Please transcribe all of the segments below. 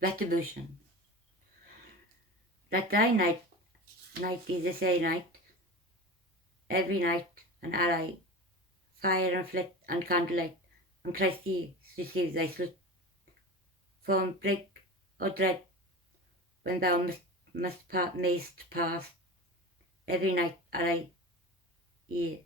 retribution. That thy night is the same night, every night, an ally, fire and flit and candlelight, and Christy receives thy salute. From break or dread, when thou mayst pass, every night ally, ye,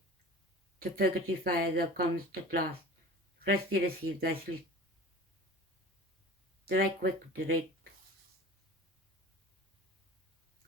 to purgatory fire thou comest at last. Christy receives thy salute. The like wick, the rake,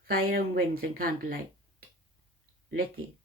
fire and winds and candlelight, litty.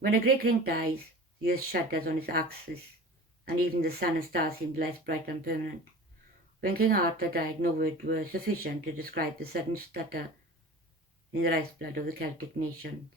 When a great king dies, the earth shudders on its axis, and even the sun and stars seemed less bright and permanent. When King Arthur died, no words were sufficient to describe the sudden stutter in the lifeblood of the Celtic nations.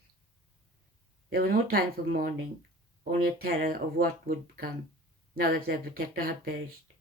There was no time for mourning, only a terror of what would become, now that their protector had perished.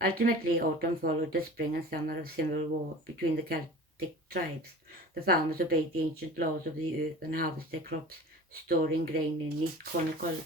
Ultimately, autumn followed the spring and summer of civil war between the Celtic tribes. The farmers obeyed the ancient laws of the earth and harvested their crops, storing grain in neat conical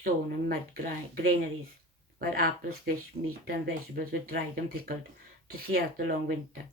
stone and mud granaries, while apples, fish, meat and vegetables were dried and pickled to see out the long winter.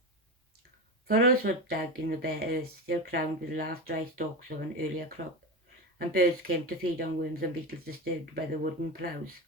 Furrows were dug in the bare earth, still crowned with the last dry stalks of an earlier crop, and birds came to feed on worms and beetles disturbed by the wooden ploughs.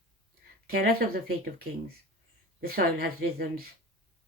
Careless of the fate of kings, the soil has rhythms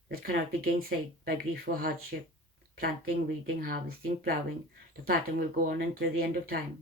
that cannot be gainsaid by grief or hardship. Planting, weeding, harvesting, ploughing, the pattern will go on until the end of time.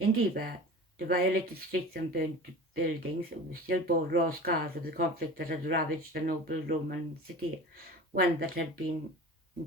In Diva, the violated streets and burnt buildings still bore raw scars of the conflict that had ravaged the noble Roman city, one that had been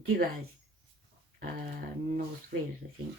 Diva's, North Wales, I think.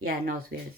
Yeah, North Wales.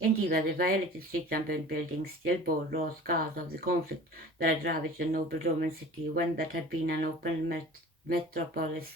In Diva, the violated streets and burnt buildings still bore raw scars of the conflict that had ravaged the noble Roman city, one that had been an open metropolis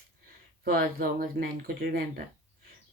for as long as men could remember.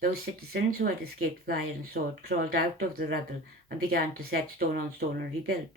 Those citizens who had escaped fire and sword crawled out of the rubble and began to set stone on stone and rebuild.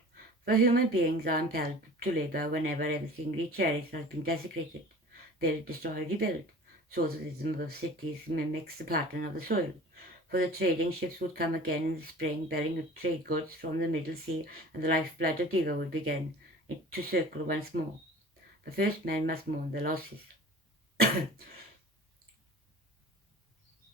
For human beings are impelled to labour whenever everything they cherish has been desecrated. Build, destroy, rebuild. So the rhythm of cities mimics the pattern of the soil. For the trading ships would come again in the spring, bearing trade goods from the Middle Sea, and the lifeblood of Diva would begin to circle once more. But first men must mourn their losses.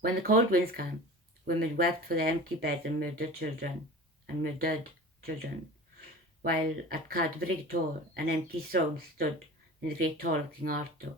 When the cold winds came, women wept for their empty beds and murdered children, while at Cadbury Tor an empty throne stood in the great hall of King Arthur.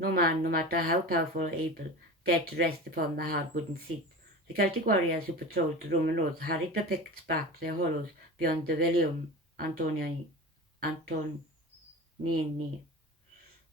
No man, no matter how powerful or able, dared to rest upon the hard wooden seat. The Celtic warriors who patrolled the Roman roads hurried their pickets back to their hollows beyond the Velium Antonini,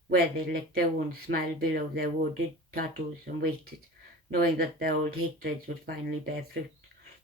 where they licked their wounds, smiled below their wounded tattoos, and waited, knowing that their old hatreds would finally bear fruit.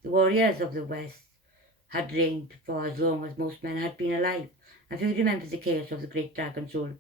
The warriors of the West had reigned for as long as most men had been alive, and few remembered the chaos of the great dragon's rule,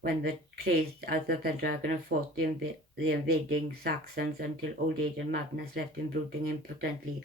when the crazed Arthur Pendragon fought the invading Saxons until old age and madness left him brooding impotently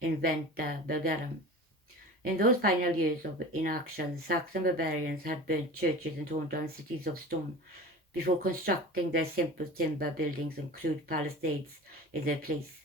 in Venta Belgarum. In those final years of inaction, the Saxon barbarians had burnt churches and torn down cities of stone before constructing their simple timber buildings and crude palisades in their place.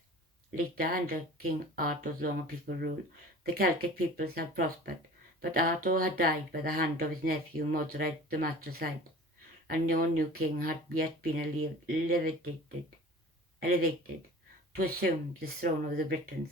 Later, under King Arthur's long and peaceful rule, the Celtic peoples had prospered, but Arthur had died by the hand of his nephew Modred the Matricide, and no new king had yet been elevated to assume the throne of the Britons.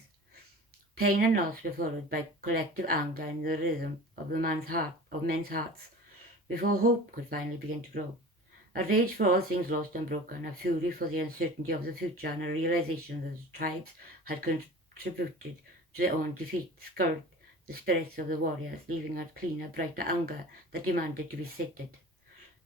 Pain and loss were followed by collective anger in the rhythm of men's hearts, before hope could finally begin to grow. A rage for all things lost and broken, a fury for the uncertainty of the future, and a realization that the tribes had contributed to their own defeat scurred the spirits of the warriors, leaving a cleaner, brighter anger that demanded to be sated.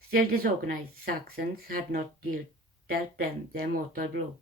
Still disorganized, Saxons had not dealt them their mortal blow,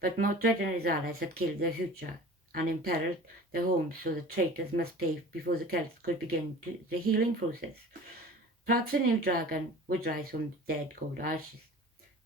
but Modred and his allies had killed their future and imperiled their homes, so the traitors must pay before the Celts could begin the healing process. Perhaps a new dragon would rise from the dead cold ashes.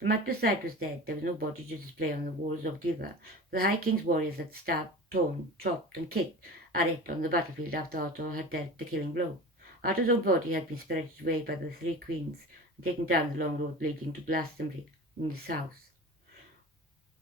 The matricide was dead. There was no body to display on the walls of Diva. The High King's warriors had stabbed, torn, chopped, and kicked at it on the battlefield after Arthur had dealt the killing blow. Arthur's own body had been spirited away by the three queens and taken down the long road leading to Glastonbury in the south,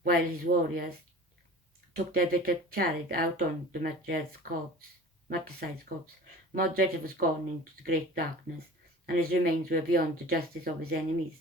while his warriors took their bitter chariot out on the matricide's corpse. Modred was gone into the great darkness, and his remains were beyond the justice of his enemies.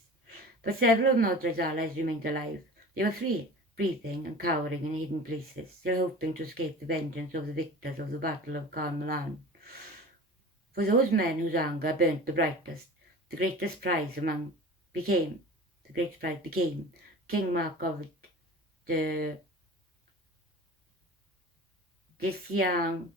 But several of Modred's allies remained alive. They were free, breathing and cowering in hidden places, still hoping to escape the vengeance of the victors of the Battle of Carmelan. For those men whose anger burnt the brightest, the greatest prize became King Mark of the Disiang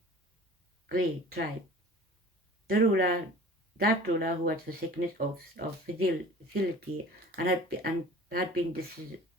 tribe. That ruler who had forsaken oaths of fidelity and had been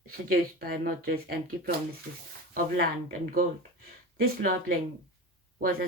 seduced by Modred's empty promises of land and gold. This lordling was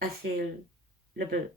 assailable,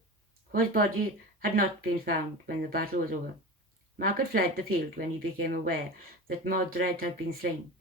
whose body had not been found when the battle was over. Mark had fled the field when he became aware that Modred had been slain.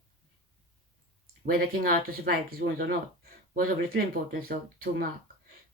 Whether King Arthur survived his wounds or not was of little importance to Mark,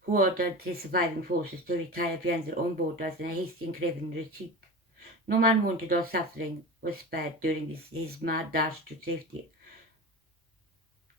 who ordered his surviving forces to retire behind their own borders in a hasty and craven retreat. No man wounded or suffering was spared during his mad dash to safety.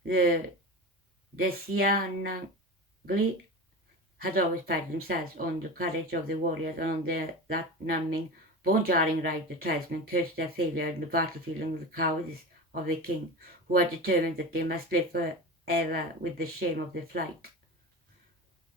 The Desianangli had always prided themselves on the courage of their warriors and on that numbing, bone-jarring ride the tribesmen cursed their failure in the battlefield and the cowardice of their king, who had determined that they must live forever with the shame of their flight.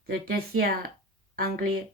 The Desia Angli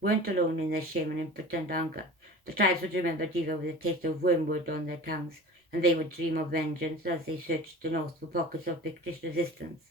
weren't alone in their shame and impotent anger. The tribes would remember Diva with a taste of wormwood on their tongues, and they would dream of vengeance as they searched the north for pockets of fictitious resistance.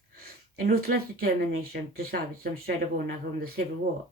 In ruthless determination to salvage some shred of honour from the civil war,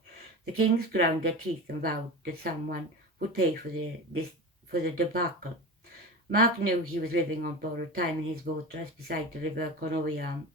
the kings ground their teeth and vowed that someone would pay for the debacle. Mark knew he was living on borrowed time in his fortress beside the river Conoviam,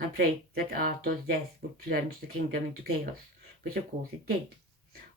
and prayed that Arthur's death would plunge the kingdom into chaos, which of course it did.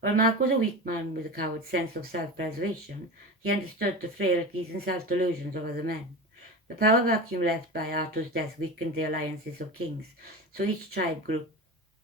While Mark was a weak man with a coward's sense of self-preservation, he understood the frailties and self-delusions of other men. The power vacuum left by Arthur's death weakened the alliances of kings, so each tribe group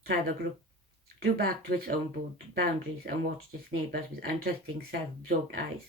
drew back to its own boundaries and watched its neighbours with untrusting, self-absorbed eyes.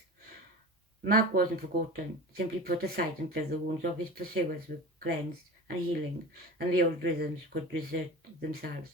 Mark wasn't forgotten, simply put aside until the wounds of his pursuers were cleansed and healing, and the old rhythms could reassert themselves.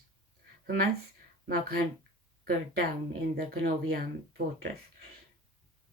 For months, Mark hunkered down in the Canovian fortress,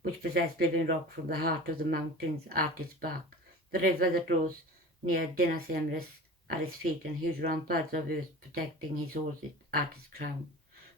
which possessed living rock from the heart of the mountains at its back, the river that rose near Dinas Emrys at its feet, and huge ramparts of earth protecting his horse at its crown.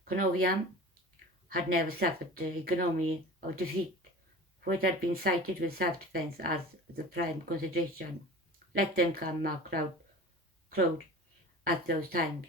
Canovian had never suffered the ignominy of defeat, for it had been cited with self-defence as the prime consideration. Let them come, Mark crowed at those times,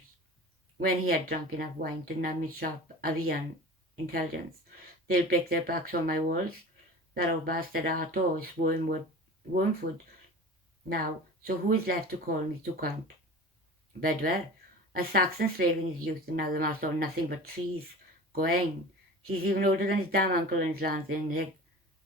when he had drunk enough wine to numb his sharp avian intelligence. They'll break their backs on my walls. That old bastard Arthur is wormfood now, so who is left to call me to count? Bedwer, a Saxon slave in his youth and now the master of nothing but trees. Gawain, he's even older than his damn uncle, and his lands in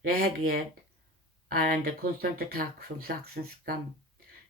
Rehegriad are under constant attack from Saxon scum.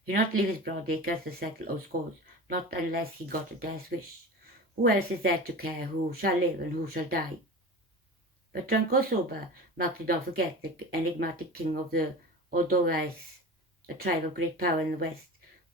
He'd not leave his broad acres to settle old scores, not unless he got a death wish. Who else is there to care who shall live and who shall die? But drunk or sober, Mark did not forget the enigmatic king of the Odorais, a tribe of great power in the west.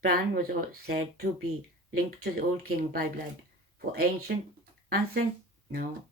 Bran was said to be linked to the old king by blood, for ancient rumour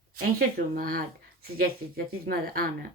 had suggested that his mother Anna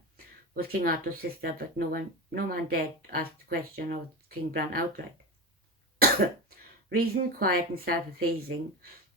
was King Arthur's sister, but no man dared ask the question of King Bran outright. Reason, quiet and self-effacing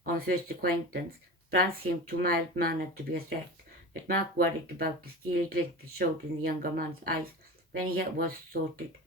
on first acquaintance, Bran seemed too mild-mannered to be a threat, but Mark worried about the steely glint that showed in the younger man's eyes when he was sorted,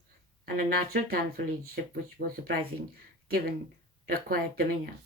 and a natural talent for leadership which was surprising given the quiet demeanour.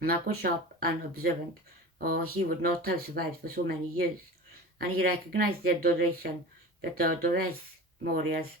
Mark was sharp and observant, or he would not have survived for so many years, and he recognized the adoration that the Doves warriors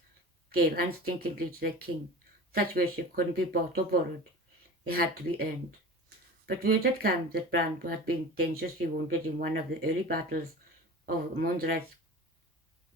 gave unstintingly to their king. Such worship couldn't be bought or borrowed. It had to be earned. But word had come that Bran had been dangerously wounded in one of the early battles of Mondred's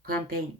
campaign.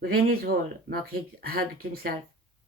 Within his hall, Mark hugged himself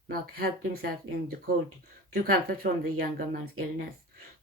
in the cold, drew comfort from the younger man's illness,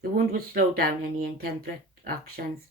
The wound would slow down any intemperate actions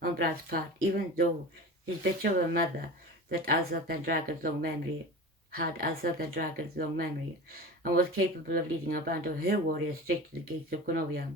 on Brad's part, even though his bitch of a mother that Elsa Pendragon's long memory had Elsa Pendragon's long memory, and was capable of leading a band of her warriors straight to the gates of Cornovia.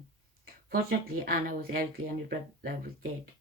Fortunately, Anna was elderly and her brother was dead.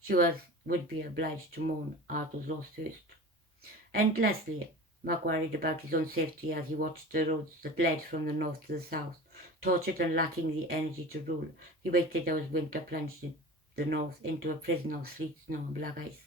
She would be obliged to mourn Arthur's loss first. Endlessly, Mark worried about his own safety as he watched the roads that led from the north to the south. Tortured and lacking the energy to rule, he waited as winter plunged the north into a prison of sleet, snow, and black ice.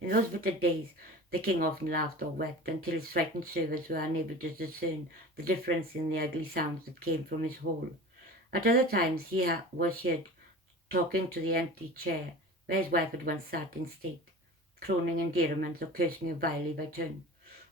In those bitter days, the king often laughed or wept until his frightened servants were unable to discern the difference in the ugly sounds that came from his hall. At other times, he was heard talking to the empty chair where his wife had once sat in state, croning endearments or cursing him vilely by turn.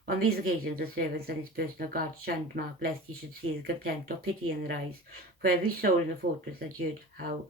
On these occasions, the servants and his personal guard shunned Mark lest he should see his contempt or pity in their eyes, for every soul in the fortress had heard how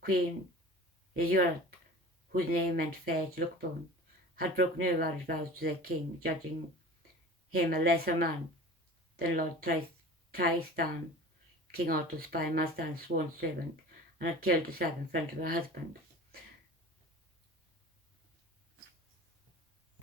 Queen Iseult, whose name meant fair to look upon, had broken her marriage vows to their king, judging him a lesser man than Lord Tristan, King Arthur's spy, master and sworn servant, and had killed herself in front of her husband.